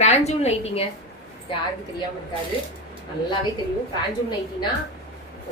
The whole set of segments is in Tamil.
பிராஞ்சூல் நைட்டிங்க, யாருக்கு தெரியாம இருக்காது, நல்லாவே தெரியும். பிராஞ்சூல் நைட்டினா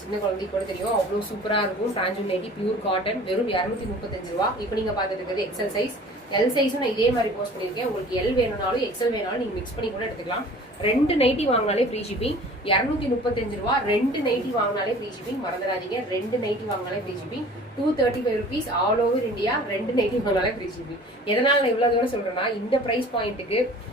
சின்ன குழந்தைக்கு கூட தெரியும், அவ்வளோ சூப்பராக இருக்கும். பிராஞ்சூல் நைட்டி பியூர் காட்டன், வெறும் 235 ரூபா. இப்போ நீங்கள் பார்த்துட்டு இருக்கிறது எக்ஸல் சைஸ். எல் சைஸும் நான் இதே மாதிரி போஸ்ட் பண்ணியிருக்கேன். உங்களுக்கு எல் வேணும்னாலும் எக்ஸல் வேணாலும் நீங்கள் மிக்ஸ் பண்ணி கூட எடுத்துக்கலாம். 2 நைட்டி வாங்கினாலே ஃப்ரீ ஷிப்பிங். 235 ரூபா. 2 நைட்டி வாங்கினாலே ஃப்ரீ ஷிப்பிங், மறந்துடாதீங்க. 2 நைட்டி வாங்கினாலே free shipping. 235 rupees all over India. 2 nighty வாங்கினாலே ஃப்ரீ ஷிப்பிங். எதனால் நான் இவ்வளோ தூரம் சொல்கிறேன்னா, இந்த ப்ரைஸ் பாயிண்ட்டுக்கு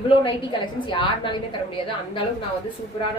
இவ்வளோ நைட்டி கலெக்ஷன்ஸ் யாருனாலுமே தர முடியாது. அந்த அளவுக்கு நான் வந்து சூப்பரான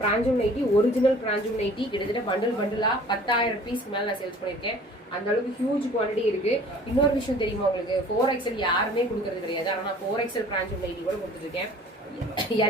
பிராஞ்சூல் நைட்டி, ஒரிஜினல் பிராஞ்சூல் நைட்டி கிட்டத்தட்ட பண்டிலா 10,000 பீஸ் மேல நான் சேல்ஸ் பண்ணிருக்கேன். அந்த அளவுக்கு ஹியூஜ் குவான்டிட்டி இருக்கு. இன்னொரு விஷயம் தெரியுமா உங்களுக்கு, 4XL யாருமே கொடுக்கறது கிடையாது. ஆனா நான் 4XL பிராஞ்சூல் நைட்டி கூட கொடுத்துருக்கேன்.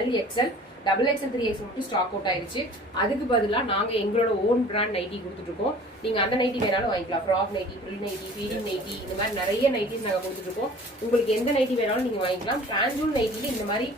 LXL, XXL, 3XL மட்டும் ஸ்டாக் அவுட் ஆயிடுச்சு. அதுக்கு பதிலாக நாங்க எங்களோட ஓன் பிராண்ட் நைட்டி கொடுத்துட்டு இருக்கோம். நீங்க அந்த நைட்டி வேணாலும் வாங்கிக்கலாம். Frock nighty, frill nighty, feeding nighty, இந்த மாதிரி நிறைய நைட்டிஸ் நாங்க கொடுத்துட்டு இருக்கோம். உங்களுக்கு எந்த நைட்டி வேணாலும் நீங்க வாங்கிக்கலாம். பிராஞ்சூல் நைட்டில இந்த மாதிரி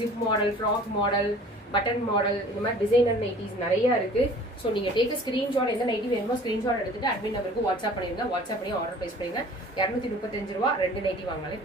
zip model, frock model, button model, இந்த மாதிரி டிசைனர் நைட்டிஸ் நிறைய இருக்கு. ஸோ நீங்க டேக் ஸ்கிரீன்ஷாட், எந்த நைட்டி வேணுமோ ஸ்கிரீன்ஷாட் எடுத்துட்டு அட்மின் நம்பருக்கு வாட்ஸ்அப் பண்ணிருங்க. வாட்ஸ்அப் பண்ணி ஆர்டர் பிளேஸ் பண்ணுங்க. 235 ரூபா. 2 நைட்டி வாங்கினாலே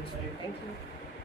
தேங்க்யூ.